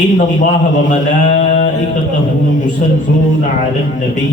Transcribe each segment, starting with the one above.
ان اللہ وملائکتہ یصلون علی النبی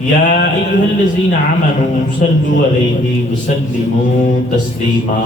یا ایھا الذین آمنوا صلوا علیہ وسلموا تسلیما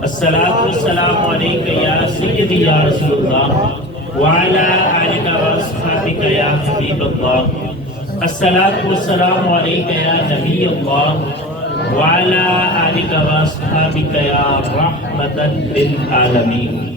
الصلاۃ والسلام علیک یا سیدی یا رسول اللہ وعلی آلک واصحابک یا حبیب اللہ الصلاۃ والسلام علیک یا نبی اللہ وعلی آلک واصحابک یا رحمۃ للعالمین۔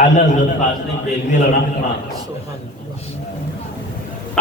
اعلیٰ حضرت فاضل بریلوی رحمہ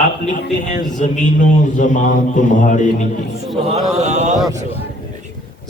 آپ لکھتے ہیں زمین و زمان تمہارے لیے،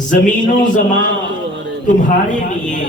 زمین و زمان تمہارے لیے،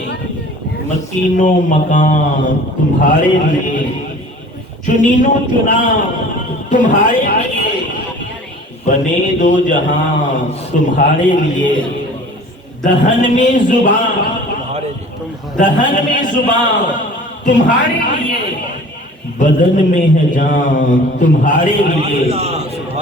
مکین و مکان تمہارے لیے، چنین و چنا تمہارے لیے، بنے دو جہاں تمہارے لیے، دہن میں زبان دہن میں زبان تمہارے لیے، بدن میں ہے جان تمہارے لیے،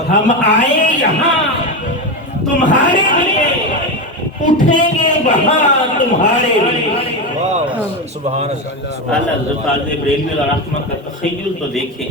ہم آئے یہاں تمہارے لیے، اٹھیں گے وہاں تمہارے لیے۔ سبحان اللہ۔ اعلیٰ حضرت فاضل بریلوی رحمہ کا تخیل تو دیکھیں،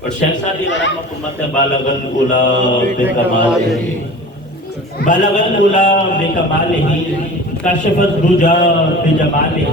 اور شیخ سعدی رحمہ فرماتے ہیں بالغ العلا بکمالہ، بالغ العلا بکمالہ، کشف الدجا بجمالہ،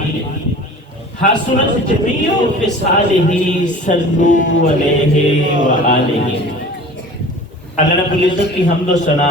حسنت جمیع خصالہ، صلوا علیہ وآلہ۔ اللہ رب العزت کی حمد و ثنا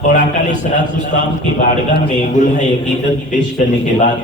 اور آقا علیہ الصلوۃ والسلام کی بارگاہ میں گلہ عقیدت پیش کرنے کے بعد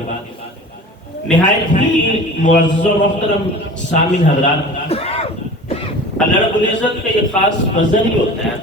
نہایت ہی معزز و محترم سامعین حضرات، اللہ رب العزت کا یہ خاص فضل ہی ہوتا ہے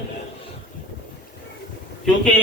کیونکہ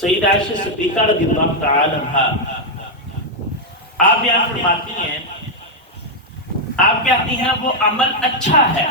سیدہ عائشہ صدیقہ رضی اللہ تعالی عنہا آپ بیان فرماتی ہیں، آپ کہتی ہیں وہ عمل اچھا ہے،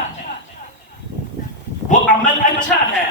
وہ عمل اچھا ہے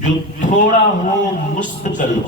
جو تھوڑا ہو مستقل،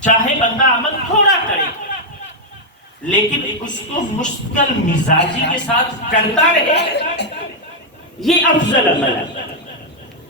چاہے بندہ عمل تھوڑا کرے لیکن اس کو مستقل مزاجی کے ساتھ کرتا رہے، یہ افضل عمل ہے۔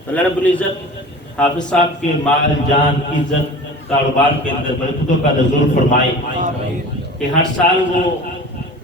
اللہ رب العزت حافظ صاحب کے مال جان عزت کاروبار کے اندر برکتوں کا نزول فرمائے کہ ہر سال وہ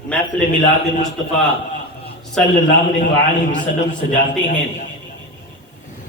محفل میلاد مصطفیٰ صلی اللہ علیہ وسلم سجاتے ہیں،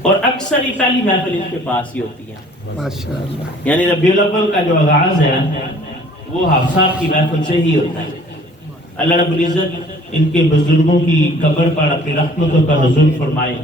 اور اکثر یہ پہلی محفل ان کے پاس ہی ہوتی ہے، یعنی ربیع الاول کا جو آغاز ہے وہ حافظ صاحب کی محفل سے ہی ہوتا ہے۔ اللہ رب العزت ان کے بزرگوں کی قبر پر اپنی رحمتوں کا نزول فرمائے،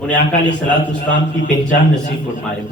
انہیں آقا علیہ الصلوۃ والسلام کی پہچان نصیب فرمائے۔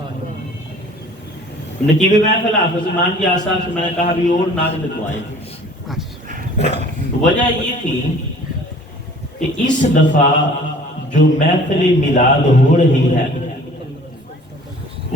نقیب محفل حافظ ایمان کی آثار سے میں نے کہا بھی اور نعرے لگوائے، وجہ یہ تھی کہ اس دفعہ جو محفل میلاد ہو رہی ہے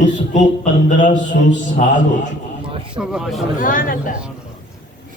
اس کو 1500 سال ہو چکے۔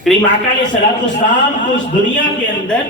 کریم آقا علیہ الصلوۃ والسلام کو اس دنیا کے اندر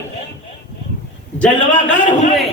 جلوہ گر ہوئے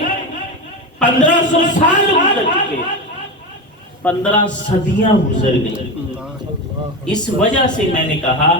1500 سال گزر چکے، 15 صدیاں گزر گئی۔ اس وجہ سے میں نے کہا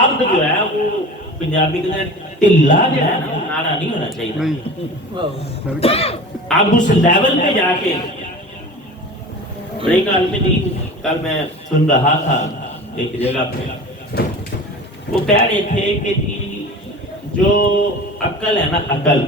اب جو ہے وہ پنجابی کے اندر ٹلا جو ہے نا نعرہ نہیں ہونا چاہیے، اب اس لیول پہ جا کے ایک عالم دین کل میں سن رہا تھا ایک جگہ پہ، وہ کہہ رہے تھے کہ جو عقل ہے نا عقل،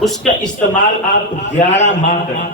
اس کا استعمال آپ 11 ماہ کریں،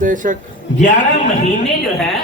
11 مہینے جو ہے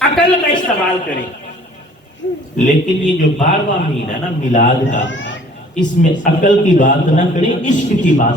عقل کا استعمال کریں، لیکن یہ جو 12واں مہینہ ہے نا میلاد کا، اس میں عقل کی بات نہ کریں، عشق کی بات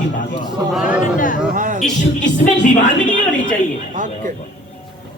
اس میں دیوانگی ہونی چاہیے۔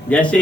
جیسے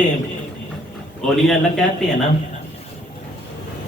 اولیاء اللہ کہتے ہیں نا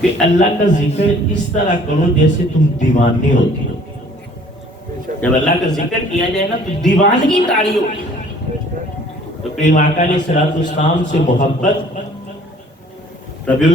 کہ اللہ کا ذکر اس طرح کرو جیسے تم دیوانے ہوتی ہو، جب اللہ کا ذکر کیا جائے نا تو دیوانگی طاری ہوگی۔ تو کریم آقا علیہ الصلوۃ والسلام سے محبت ربیع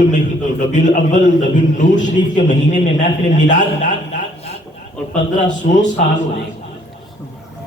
الاول ربیع النور شریف کے مہینے میں محفل میلاد اور 1500 سال ہو رہے،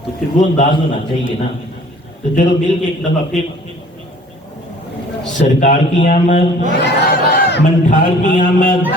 تو پھر وہ انداز ہونا چاہیے نا۔ تو چلو مل کے ایک دفعہ پھر سرکار کی آمد، منٹھار کی آمد،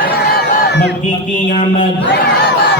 مکی کی آمد،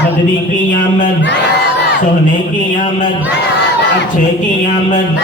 مدنی کی آمد، سونے کی آمد، اچھے کی آمد،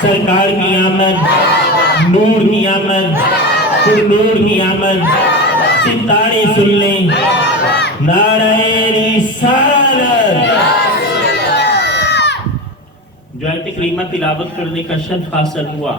سرکار کی آمد، نور کی آمد، پر نور کی آمد، ستارے سن لیں، نعرہ رسالت۔ جو آیت کریمہ تلاوت کرنے کا شرف حاصل ہوا،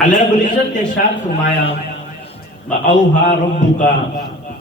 اللہ رب العزت نے ارشاد فرمایا وَأَوْحَىٰ رَبُّكَ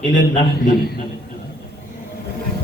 إِلَى النَّحْلِ،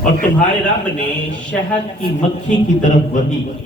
اور تمہارے رب نے شہد کی مکھی کی طرف وحی کی۔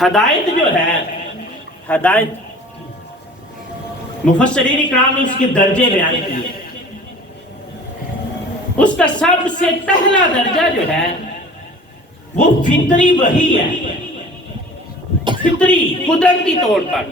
ہدایت جو ہے، ہدایت مفسرین اکرام نے اس کے درجے بیان کیے۔ اس کا سب سے پہلا درجہ جو ہے وہ فطری وحی ہے، فطری قدرتی طور پر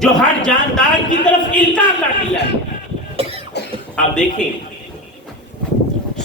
جو ہر جاندار کی طرف القاء کر دیا ہے۔ آپ دیکھیں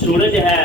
سورج ہے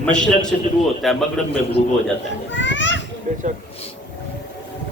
مشرق سے شروع ہوتا ہے، مغرب میں غروب ہو جاتا ہے۔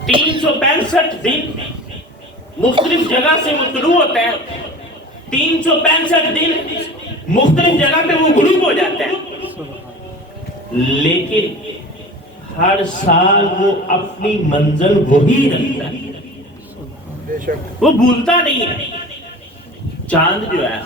365 دن مختلف جگہ سے وہ طلوع ہوتا ہے، 365 دن مختلف جگہ پہ وہ غروب ہو جاتا ہے، لیکن ہر سال وہ اپنی منزل وہی رکھتا ہے، وہ بھولتا نہیں ہے۔ چاند جو ہے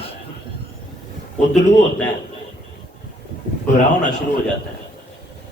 وہ طلوع ہوتا ہے، بھرا ہونا شروع ہو جاتا ہے،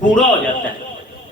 پورا ہو جاتا ہے،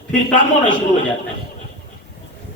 پھر کم ہونا شروع ہو جاتا ہے۔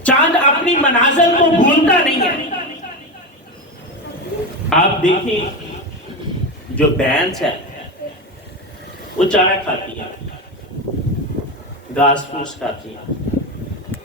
چاند اپنی منازل کو بھولتا نہیں ہے۔ آپ دیکھیں جو بھینس ہے وہ چارہ کھاتی ہے، گھاس پھوس کھاتی ہے،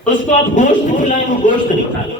اس کو آپ گوشت کھلائیں وہ گوشت نہیں کھاتی۔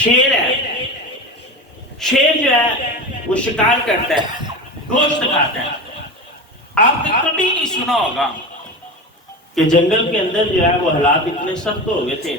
شیر ہے، شیر جو ہے وہ شکار کرتا ہے، گوشت کھاتا ہے۔ آپ نے کبھی نہیں سنا ہوگا کہ جنگل کے اندر جو ہے وہ حالات اتنے سخت ہو گئے تھے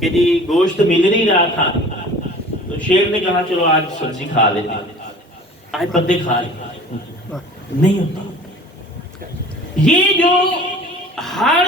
کہ جی گوشت مل نہیں رہا تھا، تو شیر نے کہا چلو آج سبزی کھا لیتے ہیں، آج پتے کھا لیتے ہیں۔ نہیں ہوتا۔ یہ جو ہر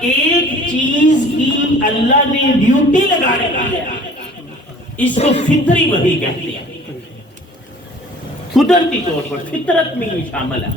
ایک چیز کی اللہ نے ڈیوٹی لگا رکھی ہے، اس کو فطری وحی کہتے ہیں۔ قدرتی طور پر فطرت میں یہ شامل ہے۔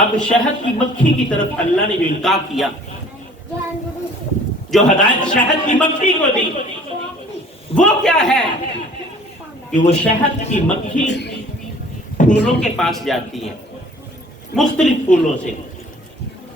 اب شہد کی مکھی کی طرف اللہ نے جو القاء کیا، جو ہدایت شہد کی مکھی کو دی، وہ کیا ہے کہ وہ شہد کی مکھی پھولوں کے پاس جاتی ہے، مختلف پھولوں سے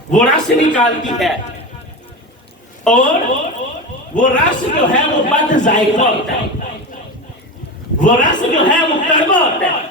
وہ رس نکالتی ہے، اور وہ رس جو ہے وہ بد ذائقہ ہوتا ہے، وہ رس جو ہے وہ کڑوا ہوتا ہے۔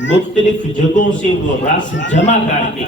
مختلف جگہوں سے وہ رس جمع کر کے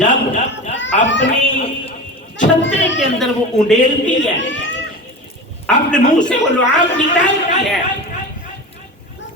جب اپنی چھترے کے اندر وہ انڈیلتی ہے، اپنے منہ سے وہ لعاب نکالتی ہے،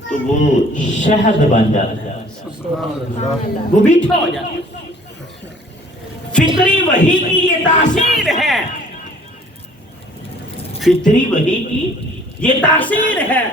تو وہ شہد بن جاتا ہے، وہ میٹھا ہو جاتا ہے۔ فطری وحی کی یہ تاثیر ہے، فطری وحی کی یہ تاثیر ہے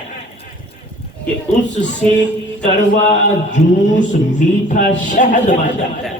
کہ اس سے کڑوا جوس میٹھا شہد بن جاتا ہے،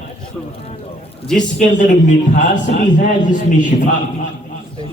جس کے اندر مٹھاس بھی ہے، جس میں شفا بھی ہے۔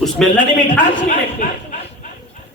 اس میں اللہ نے مٹھاس بھی رکھی،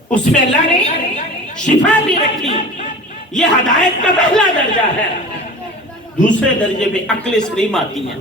اس میں اللہ نے شفا بھی رکھی۔ یہ ہدایت کا پہلا درجہ ہے۔ دوسرے درجے پہ عقل سلیم آتی ہے۔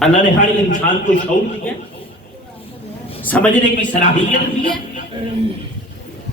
اللہ نے ہر انسان کو شعور دیا، سمجھنے کی صلاحیت دی ہے،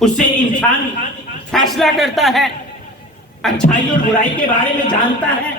اس سے انسان فیصلہ کرتا ہے، اچھائی اور برائی کے بارے میں جانتا ہے،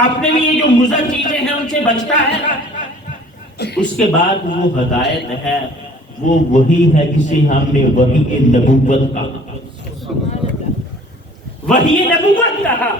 اپنے لیے جو مضر چیزیں ہیں ان سے بچتا ہے۔ اس کے بعد وہ ہدایت ہے، وہ وہی ہے جسے ہم نے وحی نبوت کہا، وحی نبوت کہا۔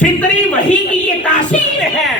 فطری وحی کی یہ تاثیر ہے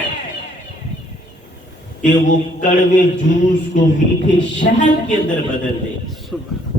کہ وہ کڑوے جوس کو میٹھے شہد کے اندر بدل دے،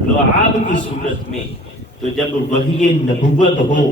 لعاب کی صورت میں۔ تو جب وحی نبوت ہو،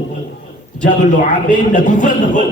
جب لعاب نبوت ہو،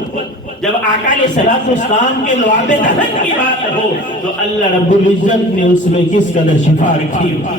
جب آقا علیہ الصلوۃ والسلام کے لعاب دہن کی بات ہو، تو اللہ رب العزت نے اس میں کس قدر شفا رکھی ہو،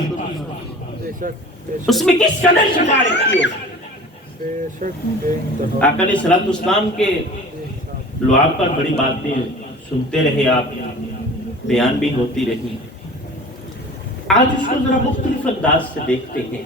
اس میں کس قدر شفا رکھی ہو۔ آقا علیہ الصلوۃ والسلام کے لعاب پر بڑی باتیں سنتے رہے آپ، بیان بھی ہوتی رہی۔ آج اس کو ذرا مختلف انداز سے دیکھتے ہیں۔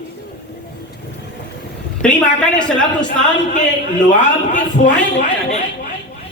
کریم آقا علیہ الصلوۃ والسلام کے لعاب کے فوائد کیا ہے،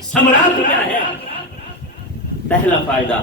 ثمرات کیا ہے؟ پہلا فائدہ،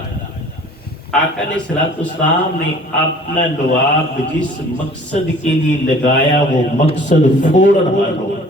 آقا علیہ الصلوۃ والسلام نے اپنا لعاب جس مقصد کے لیے لگایا وہ مقصد فوراً حل ہو گیا،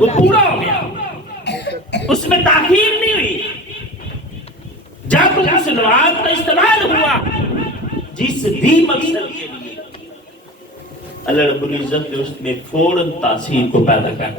وہ پورا ہو گیا، اس میں تاخیر نہیں ہوئی۔ جب اس لعاب کا استعمال ہوا جس بھی مقصد کے لیے، اللہ رب العزت نے اس میں فوراً تاثیر کو پیدا کر۔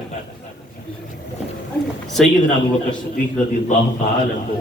سیدنا ابو بکر صدیق رضی اللہ تعالی عنہ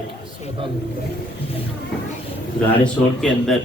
غار ثور کے اندر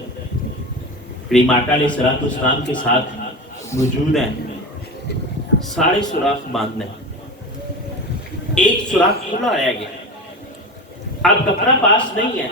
کریم آقا علیہ الصلوۃ والسلام کے ساتھ موجود ہیں، سارے سوراخ بند ہیں، ایک سوراخ کھلا رہ گیا، اب کپڑا پاس نہیں ہے۔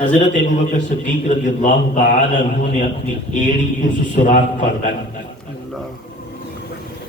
حضرت ابو بکر صدیق رضی اللہ تعالی عنہ نے اپنی ایڑی اس سوراخ پر رکھ دی۔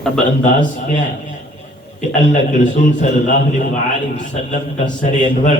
اب انداز کیا ہے کہ اللہ کے رسول صلی اللہ علیہ وسلم کا سر انور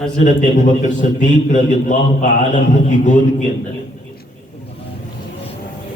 حضرت ابو بکر صدیق رضی اللہ تعالی عنہ کی گود کے اندر،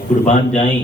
قربان جائیں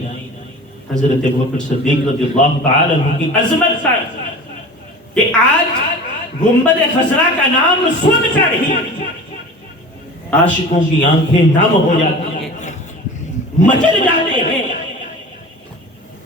حضرت ابو بکر صدیق رضی اللہ تعالی عنہ کی عظمت پر کہ آج گنبد خضرا کا نام سن کر ہی عاشقوں کی آنکھیں نم ہو جاتی ہیں، مچل جاتے ہیں،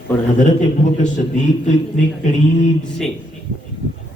اور حضرت ابو بکر صدیق تو اتنے قریب سے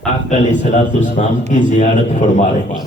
آقا علیہ الصلوۃ والسلام کی زیارت فرما رہے ہیں۔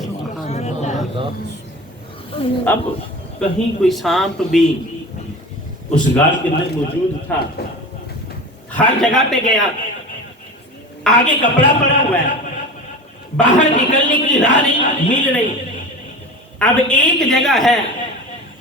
اب کہیں کوئی سانپ بھی اس غار کے اندر موجود تھا، ہر جگہ پہ گیا، آگے کپڑا پڑا ہوا ہے، باہر نکلنے کی راہ نہیں مل رہی۔ اب ایک جگہ ہے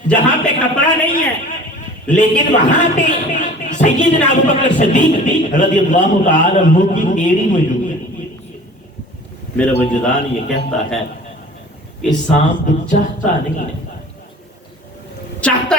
جہاں پہ کپڑا نہیں ہے، لیکن وہاں پہ سیدنا ابو بکر صدیق رضی اللہ تعالی عنہ کی ایڑی موجود ہے۔ میرا وجدان یہ کہتا ہے کہ سانپ چاہتا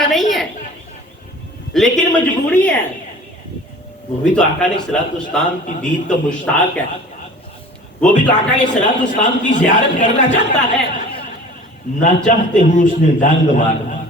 نہیں ہے لیکن مجبوری ہے، وہ بھی تو آقا علیہ الصلوۃ والسلام کی دید کا مشتاق ہے، وہ بھی تو آقا علیہ الصلوۃ والسلام کی زیارت کرنا چاہتا ہے، نہ چاہتے ہوئے اس نے ڈانگ مارا۔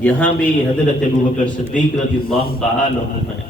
یہاں بھی حضرت ابو بکر صدیق رضی اللہ تعالی عنہ ہے،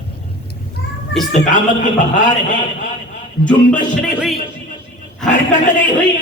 استقامت کے پہاڑ ہے، جنبش نہیں ہوئی، حرکت نہیں ہوئی،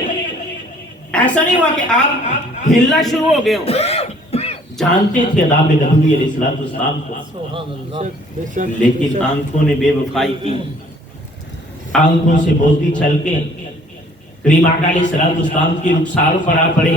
ایسا نہیں ہوا کہ آپ ہلنا شروع ہو گئے ہو، جانتے تھے عذاب نبوی علیہ الصلوۃ والسلام کو، لیکن آنکھوں نے بے وفائی کی، آنکھوں سے بوزدی چل کے کریم آقا علیہ الصلوۃ والسلام کی رخسار پر آ پڑے۔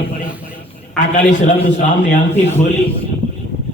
آقا علیہ الصلوۃ والسلام نے آنکھیں کھولی،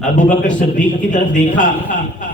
ابو بکر صدیق کی طرف دیکھا،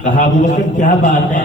کہا ابو بکر کیا بات ہے،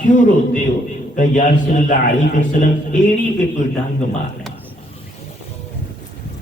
کیوں روتے ہو؟ کہ یا رسول اللہ علیہ وسلم ایڑی پہ کوئی ڈانگ مار رہا ہے،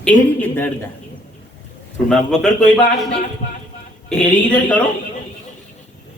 ایڑی کے درد ہے۔ فرمایا ابو بکر کوئی بات نہیں، ایڑی ادھر کرو۔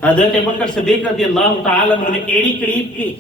حضرت ابو بکر صدیق رضی اللہ تعالی عنہ نے ایڑی قریب کی،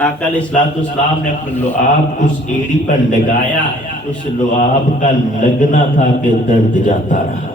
آقا علیہ الصلوۃ والسلام نے اپنا لعاب اس ایڑی پر لگایا، اس لعاب کا لگنا تھا کہ درد جاتا رہا،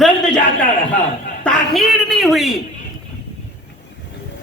درد جاتا رہا، تاخیر نہیں ہوئی۔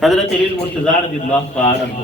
حضرت علی المرتضیٰ رضی اللہ تعالی عنہ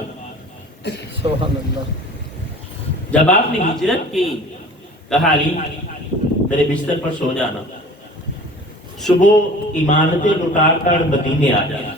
جب آپ نے ہجرت کی، کہا علی میرے بستر پر سو جانا، صبح امانتیں لٹا کر مدینے آ جانا۔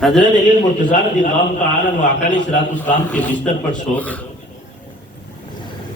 حضرت علی المرتضیٰ رضی اللہ تعالی عنہ آقا علیہ الصلوۃ والسلام کے بستر پر سو گئے۔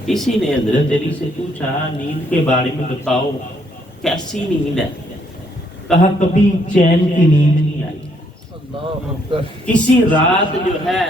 کسی نے حضرت علی سے پوچھا نیند کے بارے میں بتاؤ، کیسی نیند ہے؟ کہا کبھی چین کی نیند نہیں آئی، کسی رات جو ہے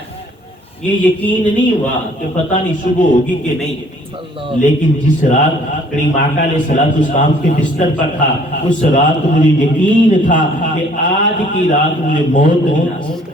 یہ یقین نہیں ہوا کہ پتہ نہیں صبح ہوگی کہ نہیں، لیکن جس رات کریم آقا علیہ الصلوۃ والسلام کے بستر پر تھا، اس رات مجھے یقین تھا کہ آج کی رات مجھے موت نہیں آ سکتی۔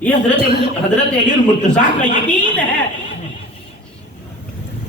یہ حضرت علی المرتضیٰ کا یقین ہے۔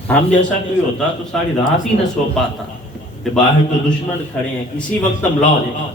ہم جیسا کوئی ہوتا تو ساری رات ہی نہ سو پاتا کہ باہر تو دشمن کھڑے ہیں، کسی وقت ہم لا جائیں،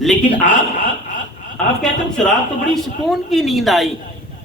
لیکن آپ کہتے ہیں اس رات تو بڑی سکون کی نیند آئی،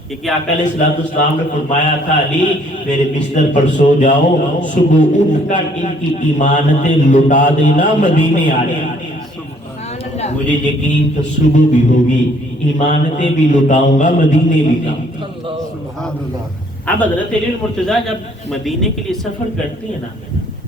کیونکہ آقا علیہ الصلوۃ والسلام نے فرمایا تھا علی میرے بستر پر سو جاؤ، صبح اٹھ کر ان کی ایمانتیں لٹا دینا، مدینے آ جانا۔ مجھے یقین تو صبح بھی ہوگی، ایمانتیں بھی لٹاؤں گا، مدینے بھی جاؤں گا۔ اب حضرت علی المرتضیٰ جب مدینے کے لیے سفر کرتے ہیں نا،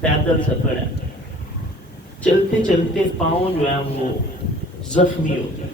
پیدل سفر ہے، چلتے چلتے پاؤں جو ہے وہ زخمی ہو گئے.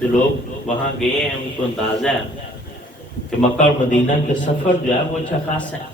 جو لوگ وہاں گئے ہیں ان کو اندازہ ہے کہ مکہ اور مدینہ کے سفر جو ہے وہ اچھا خاصا ہے.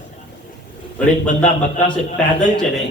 اور ایک بندہ مکہ سے پیدل چلے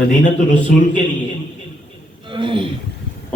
مدینہ تو رسول کے لیے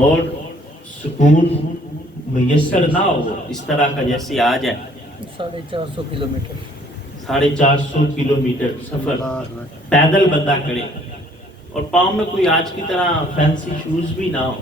اور سکون میسر نہ ہو اس طرح کا جیسے آ جائے 450 کلومیٹر 450 کلومیٹر سفر پیدل بندہ کرے اور پاؤں میں کوئی آج کی طرح فینسی شوز بھی نہ ہو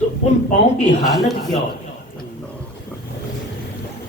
تو ان پاؤں کی حالت کیا ہو.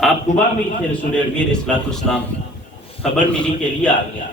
آپ قبا میں تھے رسول عربی علیہ السلام خبر ملی کے لیے آ گیا.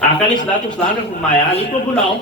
آقا علیہ السلام نے فرمایا علی کو بلاؤ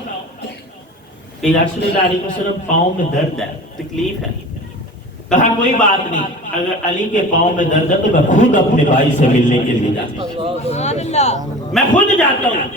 کہ یا رسول اللہ علیہ وسلم پاؤں میں درد ہے تکلیف ہے. کہا کوئی بات نہیں اگر علی کے پاؤں میں درد ہے تو میں خود اپنے بھائی سے ملنے کے لیے جاتا ہوں میں خود جاتا ہوں.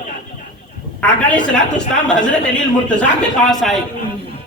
آقا علیہ السلام حضرت علی المرتضیٰ کے پاس آئے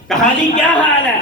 کہا علی کیا حال ہے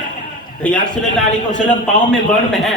کہ یا رسول اللہ علیہ وسلم پاؤں میں ورم ہے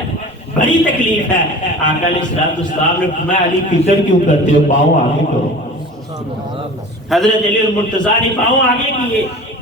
بڑی تکلیف ہے. آقا علیہ السلام نے فرمایا علی فکر کیوں کرتے ہو پاؤں آگے کرو. حضرت علی المرتضیٰ نے پاؤں آگے کیے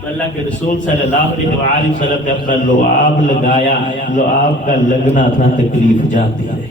اللہ کے رسول صلی اللہ علیہ وآلہ وسلم نے اپنا لعاب لگایا. لعاب کا لگنا تھا تکلیف جاتی رہی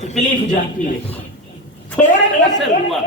تکلیف جاتی رہی فوراً اثر ہوا.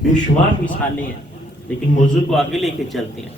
بے شمار مثالیں ہیں لیکن موضوع کو آگے لے کے چلتے ہیں.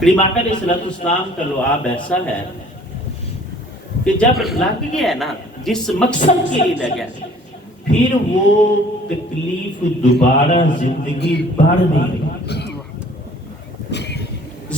کریم آقا علیہ السلام کا لعاب ایسا ہے کہ جب لگ گیا نا جس مقصد کے لیے لگا پھر وہ تکلیف دوبارہ زندگی بھر نہیں ہوئی.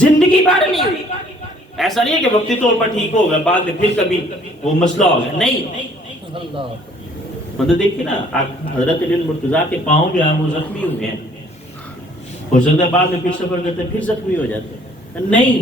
زندگی بھر نہیں ہوئی. ایسا نہیں ہے کہ وقتی طور پر ٹھیک ہوگا بعد میں پھر کبھی وہ مسئلہ ہوگا نہیں. مطلب دیکھیں نا حضرت علی المرتضیٰ کے پاؤں جو ہیں وہ زخمی ہوئے ہیں ہو سکتا ہے بعد میں پھر سفر کرتے پھر زخمی ہو جاتے نہیں.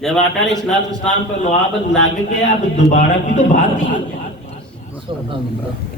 جب آقا علیہ السلام پر لعاب لگ گیا اب دوبارہ کی تو بات نہیں ہے.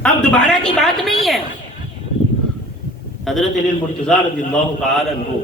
اب دوبارہ کی بات نہیں ہے. حضرت علی المرتضیٰ رضی اللہ تعالی عنہ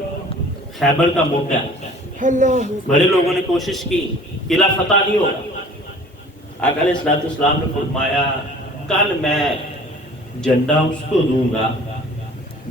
خیبر کا موقع ہے بڑے لوگوں نے کوشش کی قلعہ فتح نہیں ہوگا. آقا علیہ السلام نے فرمایا کل میں جھنڈا اس کو دوں گا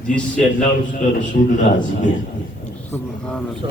جس سے اللہ اور اس کا رسول راضی ہے.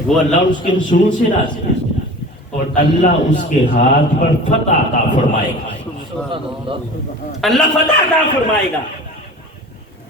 وہ اللہ اور اس کے رسول سے راضی ہے اور اللہ اس کے ہاتھ پر فتح عطا فرمائے گا. اللہ فتح عطا فرمائے گا.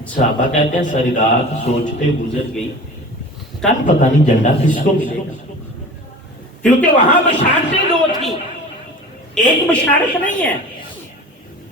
صحابہ کہتے ہیں ساری رات سوچتے گزر گئی کل پتہ نہیں جھنڈا کس کو ملے گا کیونکہ وہاں بشارتیں دو تھی ایک بشارت نہیں ہے.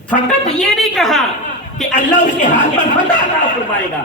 فقط یہ نہیں کہا کہ اللہ اس کے ہاتھ پر فتح عطا فرمائے گا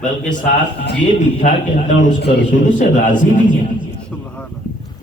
بلکہ ساتھ یہ بھی تھا کہ اللہ اور اس کا رسول سے راضی بھی ہے.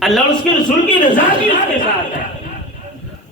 اللہ اور اس کے رسول کی رضا بھی اس کے ساتھ ہے.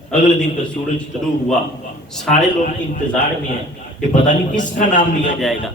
اگلے دن کا سورج طلوع ہوا سارے لوگ انتظار میں ہیں کہ پتہ نہیں کس کا نام لیا جائے گا.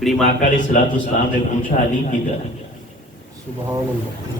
کریم آقا علیہ السلام نے پوچھا علی کدھر ہے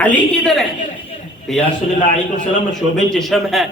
علی کدھر ہے. یا رسول اللہ علیہ وسلم شعبے چشم ہے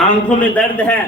آنکھوں میں درد ہے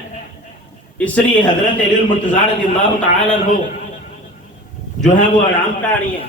اس لیے حضرت علی المرتضیٰ رضی اللہ تعالی عنہ جو ہے وہ آرام کر رہی ہیں.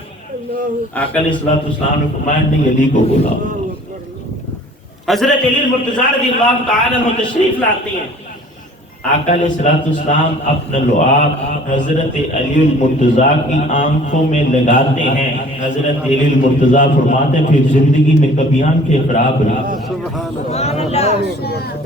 آقا علیہ السلام نے فرمایا نہیں علی کو بلاؤ. حضرت علی المرتضیٰ رضی اللہ تعالی عنہ تشریف لاتے ہیں. آقا علیہ السلام اپنا لعاب حضرت علی المرتضیٰ کی آنکھوں میں لگاتے ہیں. حضرت علی المرتضیٰ فرماتے ہیں پھر زندگی میں کبھی آنکھیں خراب نہیں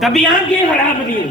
کبھی آنکھیں خراب نہیں.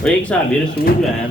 اور ایک صحابی رسول جو ہیں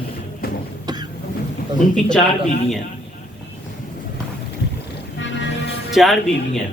ان کی 4 بیویاں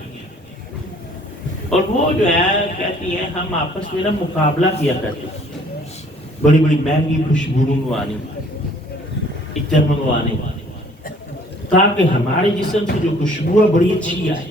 اور وہ جو ہے کہتی ہیں ہم آپس میں مقابلہ کیا کرتے بڑی بڑی مہنگی خوشبو منگوانی عطر منگوانے تاکہ ہمارے جسم سے جو خوشبو ہے بڑی اچھی آئے.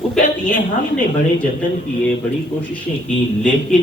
وہ کہتی ہیں ہم نے بڑے جتن کیے بڑی کوششیں کی لیکن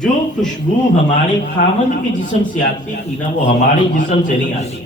جو خوشبو ہمارے خاوند کے جسم سے آتی تھی نا وہ ہمارے جسم سے نہیں آتی.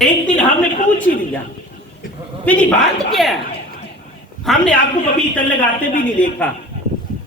ایک دن ہم نے پوچھ ہی لیا کہ جی بات کیا ہے ہم نے آپ کو کبھی عطر لگاتے بھی نہیں دیکھا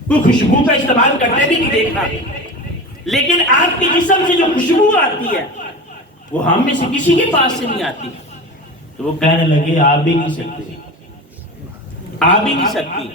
کوئی خوشبو کا استعمال کرتے بھی نہیں دیکھا لیکن آپ کے جسم سے جو خوشبو آتی ہے وہ ہم میں سے کسی کے پاس سے نہیں آتی. تو وہ کہنے لگے آ بھی نہیں سکتی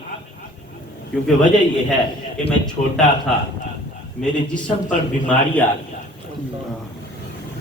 کیونکہ وجہ یہ ہے کہ میں چھوٹا تھا میرے جسم پر بیماری آ گئی،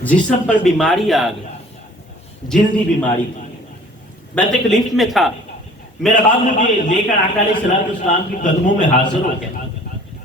جسم پر بیماری آ گئی، جلدی بیماری تھی، میں تکلیف میں تھا، میرا باپ مجھے لے کر آقا علیہ السلام کے قدموں میں حاضر ہو گیا،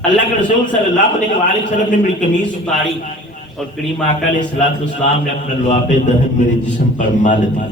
اللہ کے رسول صلی اللہ علیہ وسلم نے میری قمیض اتاری اور کریم آقا علیہ السلام نے اپنے لعاب دہن میرے جسم پر مال دیا،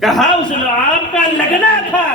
کہا اس لعاب کا لگنا تھا،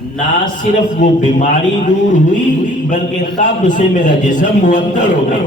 نہ صرف وہ بیماری دور ہوئی بلکہ تب سے میرا جسم معطر ہو گیا،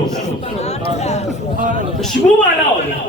خوشبو والا ہو گیا۔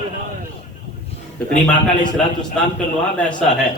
تو کریم آقا علیہ السلام کا لعاب ایسا ہے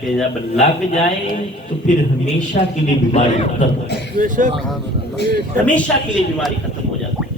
کہ جب لگ جائے تو پھر ہمیشہ کے لیے بیماری ختم ہو جاتی ہے، ہمیشہ کے لیے بیماری ختم ہو جاتی ہے۔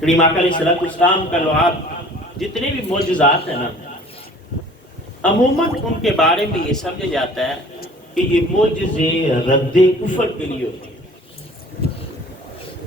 کریم آقا علیہ السلام کا لعاب جتنے بھی معجزات ہیں نا، عموماً ان کے بارے میں یہ سمجھا جاتا ہے کہ یہ معجزے رد کفر کے لیے ہوتے ہیں،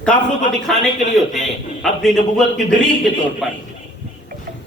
کافروں کو دکھانے کے لیے ہوتے ہیں، اپنی نبوت کی دلیل کے طور پر۔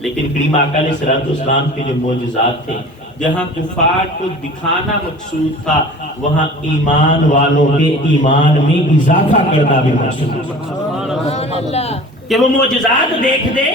لیکن کریم آقا علیہ السلام کے جو معجزات تھے، جہاں کفار کو دکھانا مقصود تھا، وہاں ایمان والوں کے ایمان میں اضافہ کرنا بھی مقصود تھا، کہ وہ معجزات دیکھ دے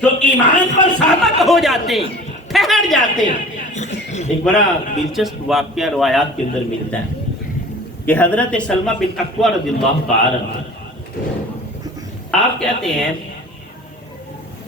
تو ایمان پر ثابت ہو جاتے، ٹھہر جاتے۔ ایک بڑا دلچسپ واقعہ روایات کے اندر ملتا ہے کہ حضرت سلمہ بن اکوع رضی اللہ تعالی عنہ، آپ کہتے ہیں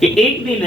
کہ ایک دن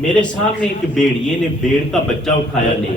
میرے سامنے ایک بیڑیے نے بیڑ کا بچہ اٹھایا، لے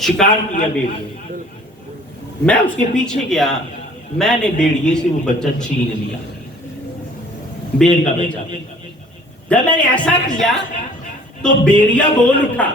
شکار کیا بیڑیے، میں اس کے پیچھے گیا، میں نے بیڑیے سے وہ بچہ چھین لیا، بیڑ کا بچہ۔ جب میں نے ایسا کیا تو بیڑیا بول اٹھا،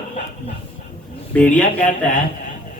بیڑیا کہتا ہے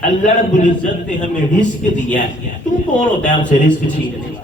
اللہ رب العزت نے ہمیں رزق دیا ہے، تم کون ہوتا ہے ہم سے رزق چھیننے والا؟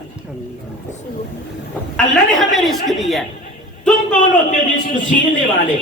اللہ نے ہمیں رزق دیا ہے، تم کون ہوتے ہو رزق چھیننے والے؟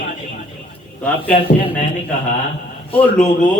تو آپ کہتے ہیں میں نے کہا او لوگو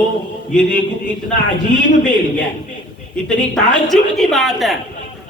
یہ دیکھو اتنا عجیب بیڑیا ہے، اتنی تعجب کی بات ہے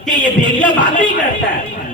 کہ یہ بیڑیا بات ہی کرتا ہے۔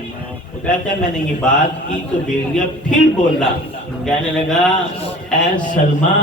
وہ کہتا ہے میں نے یہ بات کی تو بیڑیا پھر بولا، کہنے لگا اے سلمہ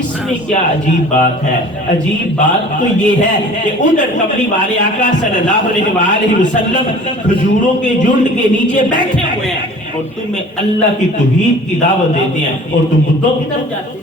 اس میں کیا عجیب بات ہے؟ عجیب بات تو یہ ہے کہ اندر کمری والے آقا صلی اللہ علیہ وسلم کھجوروں کے جھنڈ کے نیچے بیٹھے ہوئے ہیں اور تمہیں اللہ کی توحید کی دعوت دیتے ہیں اور تم بتوں کی طرف جاتے ہیں۔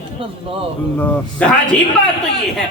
کہا عجیب بات تو یہ ہے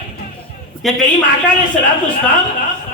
کہ کریم آقا علیہ السلام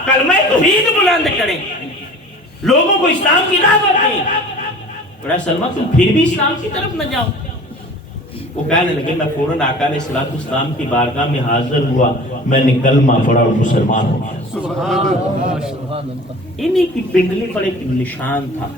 کلمہ توحید بلند کریں، لوگوں کو اسلام کی دعوت دیں، بڑا سلمہ تم پھر بھی اسلام کی طرف نہ جاؤ۔ وہ کہنے لگے میں فوراً آقا علیہ السلام کی بارگاہ میں حاضر ہوا، میں نے کلمہ پڑھا اور مسلمان ہو گیا۔ انہی کی پنڈلی پر ایک نشان تھا۔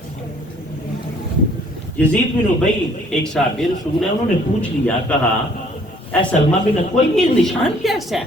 یزید بن ابی ایک صحابی رسول ہے، انہوں نے پوچھ لیا، کہا اے سلمہ بن اکوع یہ نشان کیسا ہے؟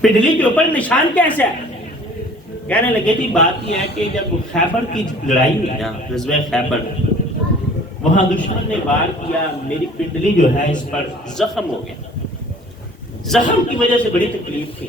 پنڈلی کے اوپر نشان کیسا ہے؟ کہنے لگے تھی بات یہ ہے کہ جب خیبر کی لڑائی ہوئی نا، غزوہ خیبر، وہاں دشمن نے وار کیا، میری پنڈلی جو ہے اس پر زخم ہو گیا، زخم کی وجہ سے بڑی تکلیف تھی۔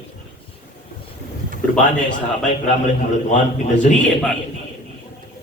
قربان ہے صحابہ کرام علیہ رضوان کے نظریے پر،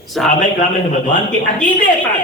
صحابہ کرام علیہ رضوان کے عقیدے پر۔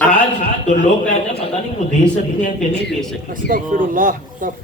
آج تو لوگ کہتے ہیں پتہ نہیں وہ دے سکتے ہیں کہ نہیں دے سکتے،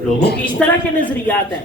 لوگوں کی اس طرح کے نظریات ہیں۔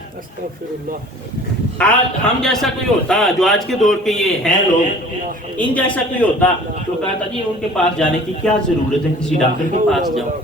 آج ہم جیسا کوئی ہوتا جو آج کے دور کے یہ ہیں لوگ، ان جیسا کوئی ہوتا تو کہتا جی ان کے پاس جانے کی کیا ضرورت ہے، کسی ڈاکٹر کے پاس جاؤ،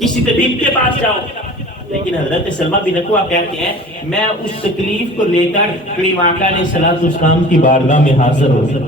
کسی طبیب کے پاس جاؤ۔ لیکن حضرت سلمہ بن اکوع کہتے ہیں میں اس تکلیف کو لے کر کریم آقا علیہ السلام کی بارگاہ میں حاضر ہو گیا۔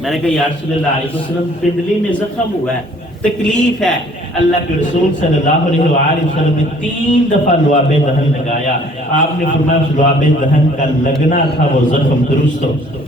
میں نے کہا یا رسول اللہ علیہ وسلم پنڈلی میں زخم ہوا ہے، تکلیف ہے۔ اللہ کے رسول صلی اللہ علیہ وسلم نے 3 دفعہ لعاب دہن لگایا، آپ نے فرمایا اس لعاب دہن کا لگنا تھا وہ زخم درست ہو گیا،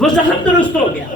وہ زخم درست ہو گیا،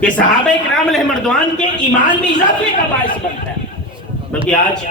کہ صحابہ کرام علیہ رضوان کے ایمان میں اضافے کا باعث بنتا ہے۔ بلکہ آج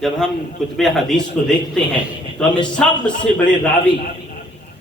جب ہم کتب حدیث کو دیکھتے ہیں تو ہمیں سب سے بڑے راوی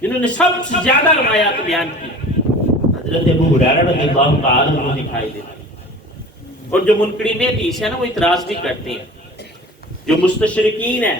جنہوں نے سب سے زیادہ روایات بیان کی حضرت ابو ہریرہ رضی اللہ تعالی عنہ دکھائی دیتے ہیں، اور جو منکرین حدیث ہیں نا وہ اعتراض بھی کرتے ہیں، جو مستشرقین ہیں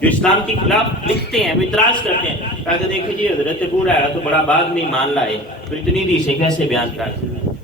جو اسلام کے خلاف لکھتے ہیں وہ اعتراض کرتے ہیں، کہتے دیکھیں جی حضرت ابو ہریرہ تو بڑا بعد میں ایمان لائے تو اتنی حدیثیں کیسے بیان کرتے ہیں؟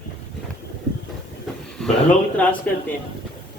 بڑا لوگ اعتراض کرتے ہیں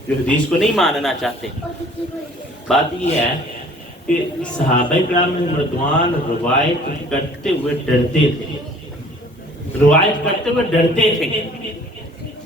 جو حدیث کو نہیں ماننا چاہتے۔ بات یہ ہے کہ صحابہ کرام رضوان روایت کرتے ہوئے ڈرتے تھے، روایت کرتے ہوئے ڈرتے تھے۔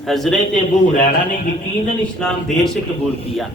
حضرت ابو ہریرہ نے یقیناً اسلام دیر سے قبول کیا،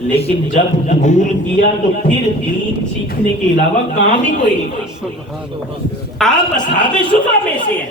لیکن جب قبول کیا تو پھر دین سیکھنے کے علاوہ کام ہی کوئی نہیں۔ آپ اصحاب صفہ میں سے ہیں۔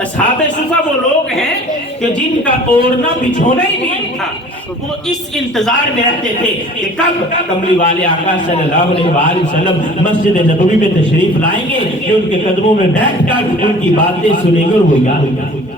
اصحاب صفہ وہ لوگ ہیں کہ جن کا اوڑھنا بچھونا ہی نہیں تھا، وہ اس انتظار میں رہتے تھے کہ کب کملی والے آقا صلی اللہ علیہ وآلہ وسلم مسجد نبوی میں تشریف لائیں گے کہ ان کے قدموں میں بیٹھ کر ان کی باتیں سنیں گے اور وہ یاد کریں گے۔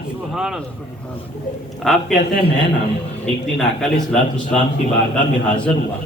آپ کہتے ہیں میں نا ایک دن آقا علیہ السلام کی بارگاہ میں حاضر ہوا،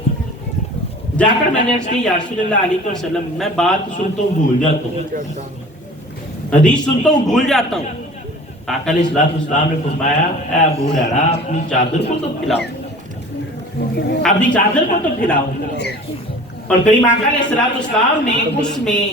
جا کر میں نے عرض کی یا رسول اللہ علیہ وسلم میں بات سنتا ہوں بھول جاتا ہوں، حدیث سنتا ہوں بھول جاتا ہوں۔ آقا علیہ السلام نے فرمایا اے ابو ہریرہ اپنی چادر کو تو پھیلاؤ، اپنی چادر کو تو پھیلاؤ۔ اور کریم آقا علیہ السلام نے اس میں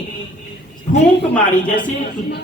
پھونک ماری، جیسے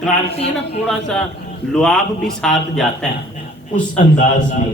کاٹتے ہیں نا تھوڑا سا لعاب بھی ساتھ جاتا ہے، اس انداز میں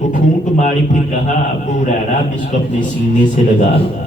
وہ پھونک ماری، پھر کہا ابو ہریرہ اس کو اپنے سینے سے لگا لو۔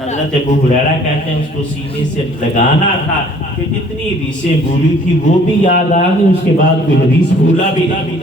حضرت ابو ہریرہ کہتے ہیں اس کو سینے سے لگانا تھا کہ جتنی حدیثیں بولی تھی وہ بھی یاد آ گئی، اس کے بعد کوئی حدیث بھولا بھی نہیں،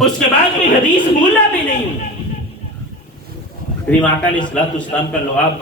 اس کے بعد کوئی حدیث بھولا بھی نہیں۔ کریم آقا علیہ السلام کا لعاب،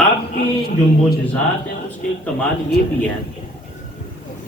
آپ کی جو معجزات ہیں اس کے کمال یہ بھی ہے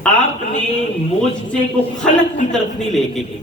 آپ نے معجزے کو خلق کی طرف نہیں لے کے گئے،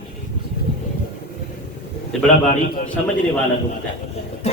یہ بڑا باریک سمجھنے والا نقطہ ہے،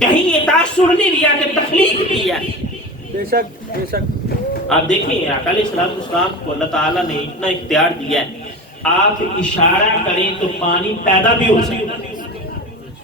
کہیں یہ تاثر نہیں دیا کہ تخلیق کیا۔ بے شک بے شک۔ آپ دیکھیں آقا علیہ السلام کو اللہ تعالیٰ نے اتنا اختیار دیا ہے، آپ اشارہ کریں تو پانی پیدا بھی ہو سکتا ہے،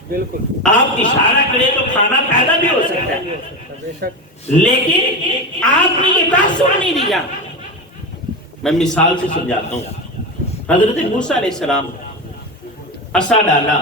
بالکل آپ اشارہ کریں تو کھانا پیدا بھی ہو سکتا ہے، بے شک، لیکن آپ نے یہ تاثر نہیں دیا۔ میں مثال سے سمجھاتا ہوں، حضرت موسیٰ علیہ السلام عصا ڈالا،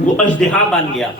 وہ اژدہا بن گیا،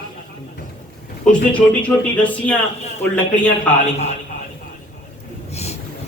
اس نے چھوٹی چھوٹی رسیاں اور لکڑیاں کھا لی۔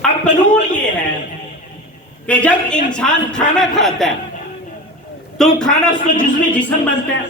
اب قانون یہ ہے کہ جب انسان کھانا کھاتا ہے تو کھانا اس کو جزوی جسم بنتا ہے،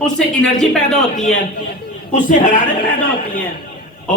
اس سے انرجی پیدا ہوتی ہے، اس سے حرارت پیدا ہوتی ہے،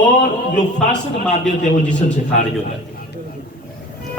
اور جو فاسد مادے ہوتے ہیں وہ جسم سے خارج ہو جاتے ہیں۔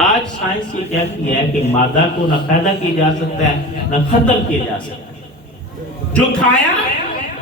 آج سائنس یہ کہتی ہے کہ مادہ کو نہ پیدا کیا جا سکتا ہے نہ ختم کیا جا سکتا ہے، جو کھایا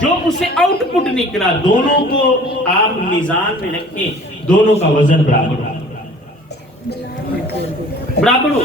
جو اسے آؤٹ پٹ نکلا، دونوں کو آپ میزان میں رکھیں، دونوں کا وزن برابر ہو، برابر ہو۔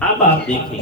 اب آپ دیکھیں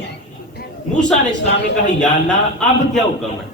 موسیٰ علیہ السلام نے کہا یا اللہ اب کیا حکم ہے؟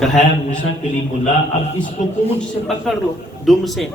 کہا ہے موسیٰ کلیم اللہ اب اس کو پونچھ سے پکڑ لو، دم سے،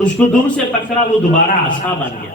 اس کو دم سے پکڑا، وہ دوبارہ عصا بن گیا۔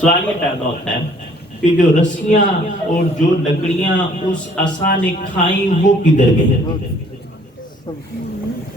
سوال یہ پیدا ہوتا ہے کہ جو رسیاں اور جو لکڑیاں اس عصا نے کھائیں وہ کدھر گئے؟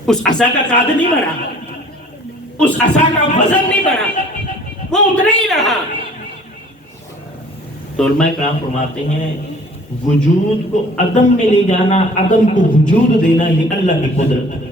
اس عصا کا قد نہیں بڑھا، اس عصا کا وزن نہیں بڑھا، وہ اتنا ہی رہا۔ تو علماء کرام فرماتے ہیں وجود کو عدم میں لے جانا، عدم کو وجود دینا، یہ اللہ کی قدرت ہے۔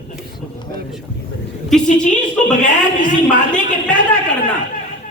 کسی چیز کو بغیر کسی مادے کے پیدا کرنا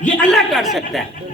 یہ اللہ کر سکتا ہے،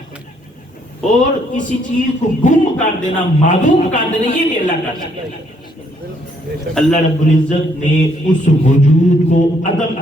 اور کسی چیز کو گم کر دینا، معدوم کر دینا، یہ بھی اللہ کر سکتا ہے۔ اللہ رب العزت نے اس وجود کو عدم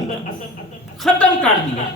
ختم کر دیا،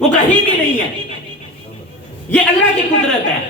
وہ کہیں بھی نہیں ہے، یہ اللہ کی قدرت ہے۔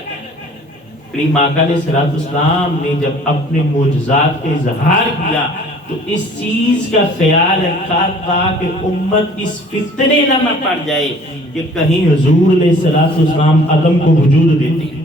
کریم آقا علیہ السلام نے جب اپنے معجزات کا اظہار کیا تو اس چیز کا خیال رکھا تھا کہ امت اس فتنے نہ پڑ جائے کہ کہیں حضور علیہ السلام عدم کو وجود دیتے ہیں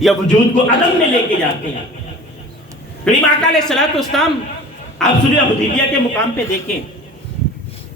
یا وجود کو عدم میں لے کے جاتے ہیں۔ کریم آقا علیہ السلام آپ سورہ حدیبیہ کے مقام پہ دیکھیں،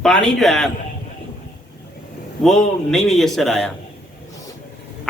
پانی جو ہے وہ نہیں میسر آیا،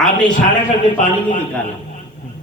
آپ نے اشارہ کر کے پانی نہیں نکالا،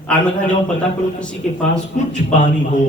آپ نے کہا جاؤ پتہ کرو کسی کے پاس کچھ پانی ہو،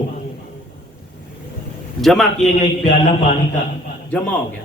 جمع کیا گیا، ایک پیالہ پانی کا جمع ہو گیا،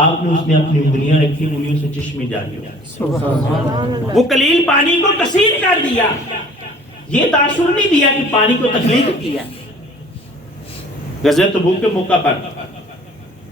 آپ نے اس میں اپنی انگلیاں رکھی، انگلیوں سے چشمے جاری ہو، وہ قلیل پانی کو کثیر کر دیا، یہ تاثر نہیں دیا کہ پانی کو تخلیق کیا۔ غزوہ تبوک کے موقع پر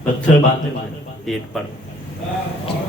پتھر باندھے پیٹ پر،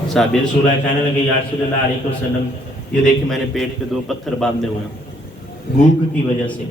صحابی رسول اللہ کہنے لگے یا رسول اللہ علیہ وسلم یہ دیکھیں میں نے پیٹ پہ 2 پتھر باندھے ہوئے ہیں بھوک کی وجہ سے،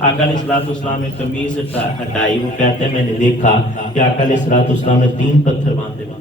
آقا علیہ السلام نے قمیض ہٹائی، وہ کہتے ہیں میں نے دیکھا کہ آقا علیہ السلام نے 3 پتھر باندھے ہوئے۔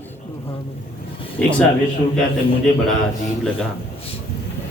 ایک صحابی رسول کہتے ہیں مجھے بڑا عجیب لگا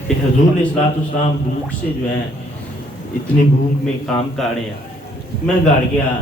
کہ حضور علیہ السلام بھوک سے جو ہے اتنی بھوک میں کام کر رہے ہیں۔ میں گھر گیا،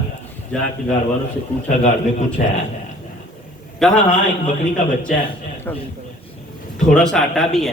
جا کے گھر والوں سے پوچھا گھر میں کچھ ہے؟ کہا ہاں ایک بکری کا بچہ ہے، تھوڑا سا آٹا بھی ہے۔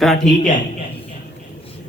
کہا ٹھیک ہے،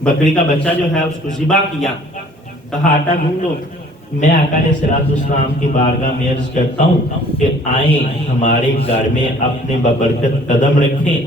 بکری کا بچہ جو ہے اس کو ذبح کیا، کہا آٹا ڈھونڈو۔ میں آقا علیہ السلام کی بارگاہ میں عرض کرتا ہوں کہ آئیں ہمارے گھر میں اپنے ببرکت قدم رکھیں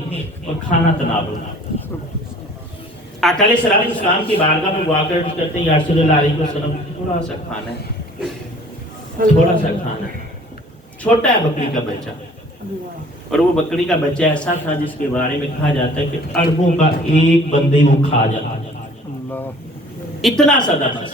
اور کھانا تناول۔ آقا علیہ السلام کی بارگاہ میں وہ آ کر عرض کرتے ہیں یا رسول اللہ علیہ وسلم تھوڑا سا کھانا ہے، تھوڑا سا کھانا ہے۔ چھوٹا ہے بکری کا بچہ، اور وہ بکری کا بچہ ایسا تھا جس کے بارے میں کہا جاتا ہے کہ اربوں کا ایک بندے وہ کھا جاتا، اتنا سا بس۔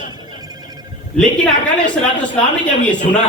لیکن آقا علیہ السلام نے جب یہ سنا،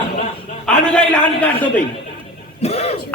آنے کا اعلان کر دو بھئی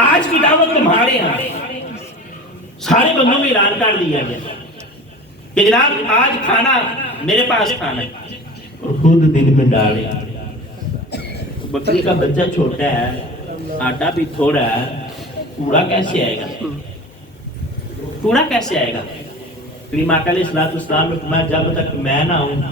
آج کی دعوت تمہارے ہاں، سارے بندوں میں اعلان کر دیا گیا کہ جناب آج کھانا میرے پاس کھانا ہے، اور خود دل میں ڈالے بکری کا بچہ چھوٹا ہے، آٹا بھی تھوڑا ہے، کوڑا کیسے آئے گا؟ کوڑا کیسے آئے گا؟ کریم آقا علیہ السلام نے فرمایا جب تک میں نہ ہوں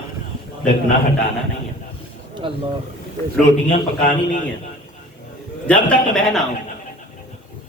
ڈھکنا ہٹانا نہیں ہے، روٹیاں پکانی نہیں ہے، جب تک میں نہ ہوں۔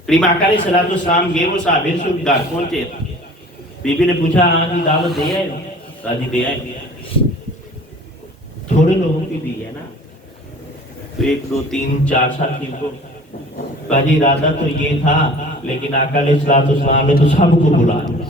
کریم آقا علیہ السلام یہ وہ صحابی رسول گھر پہنچے، بی بی نے پوچھا ہاں جی دعوت دے آئے ہو؟ کہا جی دے آئے۔ تھوڑے لوگوں کی دی ہے نا، تو 1 2 3 4 ساتھیوں کو کہا جی ارادہ تو یہ تھا، لیکن آقا علیہ السلام نے تو سب کو بلا لیا۔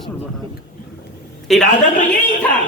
ارادہ تو یہی تھا،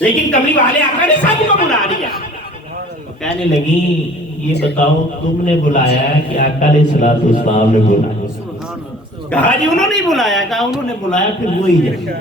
لیکن کملی والے آقا نے سب کو بلا لیا۔ کہنے لگی یہ بتاؤ تم نے بلایا ہے کہ آقا علیہ السلام نے بلایا؟ کہا جی انہوں نے بلایا۔ کہا انہوں نے بلایا پھر وہی جانے،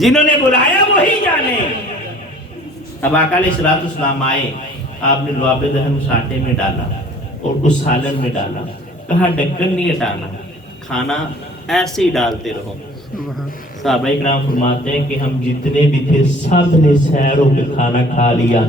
جنہوں نے بلایا وہی جانے۔ اب آقا علیہ السلام آئے، آپ نے لعاب دہن اس آٹے میں ڈالا اور اس سالن میں ڈالا، کہا ڈھکن نہیں ہٹانا، کھانا ایسے ہی ڈالتے رہو۔ صحابہ اکرام فرماتے ہیں کہ ہم جتنے بھی تھے سب نے سیر ہو کے کھانا کھا لیا،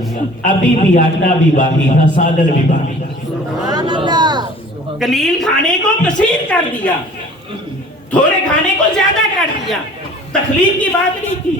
ابھی بھی آٹا بھی باقی تھا، سالن بھی باقی تھا۔ قلیل کھانے کو کثیر کر دیا، تھوڑے کھانے کو زیادہ کر دیا۔ تخلیق کی بات نہیں کی،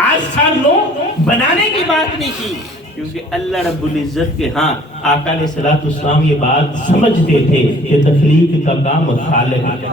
آج سب لوگ بنانے کی بات نہیں کی، کیونکہ اللہ رب العزت کے ہاں آقا علیہ السلام یہ بات سمجھتے تھے کہ تخلیق کا کام خالق ہے۔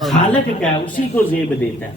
خالق کیا ہے؟ اسی کو زیب دیتا ہے۔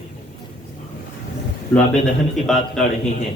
لعاب دہن کی بات کر رہے ہیں،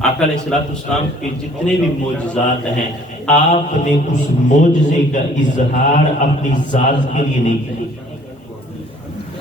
آقا علیہ السلام کے جتنے بھی معجزات ہیں، آپ نے اس معجزے کا اظہار اپنی ذات کے لیے نہیں کیا،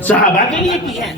صحابہ کے لیے کیا ہے۔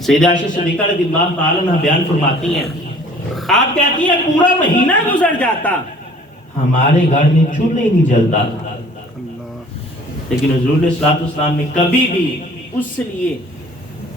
سیدہ عائشہ صدیقہ رضی اللہ تعالیٰ عنہا بیان فرماتی ہیں، آپ کہتی ہیں پورا مہینہ گزر جاتا ہمارے گھر میں چولہا ہی نہیں جلتا تھا، لیکن حضور علیہ السلام نے کبھی بھی اس لیے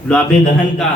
لعاب دہن کا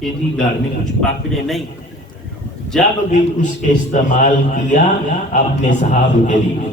کہ جی گھر میں کچھ پکڑے نہیں، جب بھی اس کے استعمال کیا اپنے صحابہ کے لیے۔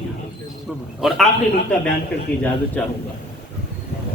اور آخری نکتہ بیان کر کے اجازت چاہوں گا،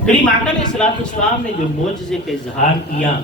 کریم آقا علیہ السلام نے جو معجزے کا اظہار کیا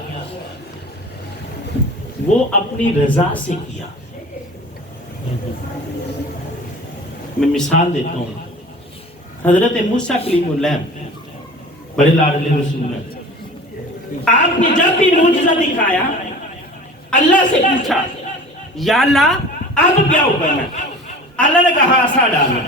وہ اپنی رضا سے کیا۔ میں مثال دیتا ہوں، حضرت موسیٰ کلیم اللہ بڑے لاڈلے رسول ہیں، آپ نے جب بھی معجزہ دکھایا اللہ سے پوچھا یا اللہ اب کیا کرنا؟ اللہ نے کہا عصا ڈالو۔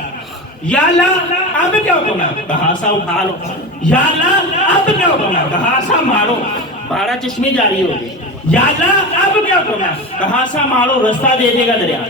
یا اللہ اب کیا کرنا؟ کہا عصا اٹھا لو۔ یا اللہ اب کیا کرنا؟ کہا عصا مارو، 12 چشمے جاری ہو گئے۔ یا اللہ اب کیا کرنا؟ کہا عصا مارو، رستہ دے دے گا دریا۔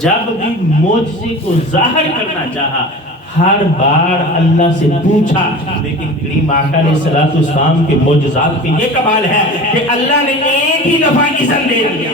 جب بھی معجزے کو ظاہر کرنا چاہا ہر بار اللہ سے پوچھا، لیکن کریم آقا علیہ السلام کے معجزات کے یہ کمال ہے کہ اللہ نے ایک ہی دفعہ اذن دے دیا،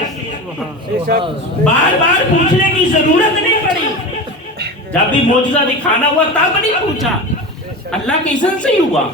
بار بار پوچھنے کی ضرورت نہیں پڑی۔ جب بھی معجزہ دکھانا ہوا تب نہیں پوچھا، اللہ کی اذن سے ہی ہوا،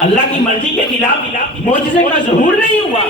اللہ کی مرضی کے خلاف معجزے کا ظہور نہیں ہوا۔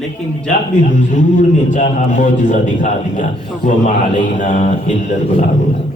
لیکن جب بھی حضور نے چاہا معجزہ دکھا دیا، وَمَا عَلَيْنَا إِلَّا الْبَلَاغُ۔